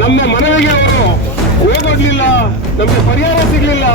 ನಮ್ಮ ಮನೆಗೆ ಅವರು ಹೋಗೋಡ್ಲಿಲ್ಲ, ನಮ್ಗೆ ಪರಿಹಾರ ಸಿಗ್ಲಿಲ್ಲ,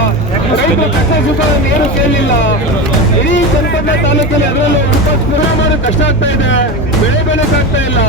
ರೈತರ ಕಷ್ಟ ಸುಖ ಏನು ಕೇಳಲಿಲ್ಲ. ಇಡೀ ಚನ್ನಪಟ್ಟಣ ತಾಲೂಕಲ್ಲಿ ಅದರಲ್ಲೂ ಪೂರ ಮಾಡಿ ಕಷ್ಟ ಆಗ್ತಾ ಇದೆ, ಬೆಳೆ ಬೆಳೆಸಾಗ್ತಾ ಇಲ್ಲ.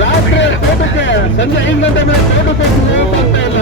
ರಾತ್ರಿ ತೋಟಕ್ಕೆ ಸಂಜೆ 5 ಗಂಟೆ ಮೇಲೆ ತೋಟಕ್ಕೆ ಹೋಗ್ತಾ ಇಲ್ಲ.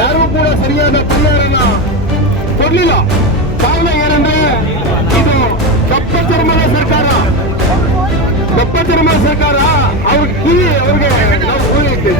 ಯಾರು ಕೂಡ ಸರಿಯಾದ ಪರಿಹಾರನ ಕೊಡ್ಲಿಲ್ಲ. ಕಾರಣ ಏನಂದ್ರೆ ಇದು ಕಪ್ಪ ಚರ್ಮದ ಸರ್ಕಾರ. ಕಪ್ಪ ಚರ್ಮದ ಸರ್ಕಾರ ಅವ್ರಿಗೆ ನಾವು ಕೂಲಿಕ್ಕೆ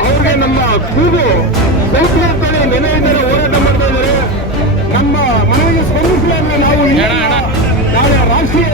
ಅವ್ರಿಗೆ ನಮ್ಮ ಕೂಗು ಸಂಸ್ಕೃತಿ ನೆನೆಯಿಂದಲೇ ಹೋರಾಟ ಮಾಡ್ತಾ ಇದ್ದಾರೆ. ನಮ್ಮ ಮನೆಗೆ ಸ್ಪಂದಿಸಿದ್ರೆ ನಾವು ನಾಳೆ ರಾಷ್ಟ್ರೀಯ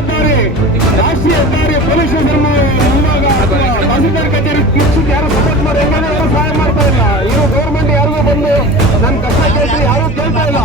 ಹೆದ್ದಾರಿ ಪೊಲೀಸ್ ಮುಂಭಾಗ ಅಥವಾ ತಹಸೀಲ್ದಾರ್ ಕಚೇರಿ ಮುಗಿಸಿದ್ದು ಯಾರು ಸಪೋರ್ಟ್ ಮಾಡಿ ಯಾರು ಸಹಾಯ ಮಾಡ್ತಾ ಇಲ್ಲ. ಇವರು ಗೌರ್ಮೆಂಟ್ ಯಾರಿಗೂ ಬಂದು ನನ್ನ ಕಷ್ಟ ಕೇಳ್ತಾರೆ, ಯಾರು ಕೇಳ್ತಾ ಇಲ್ಲ.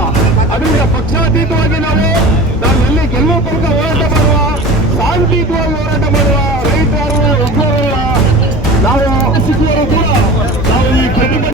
ಅದರಿಂದ ಪಕ್ಷಾತೀತವಾಗಿ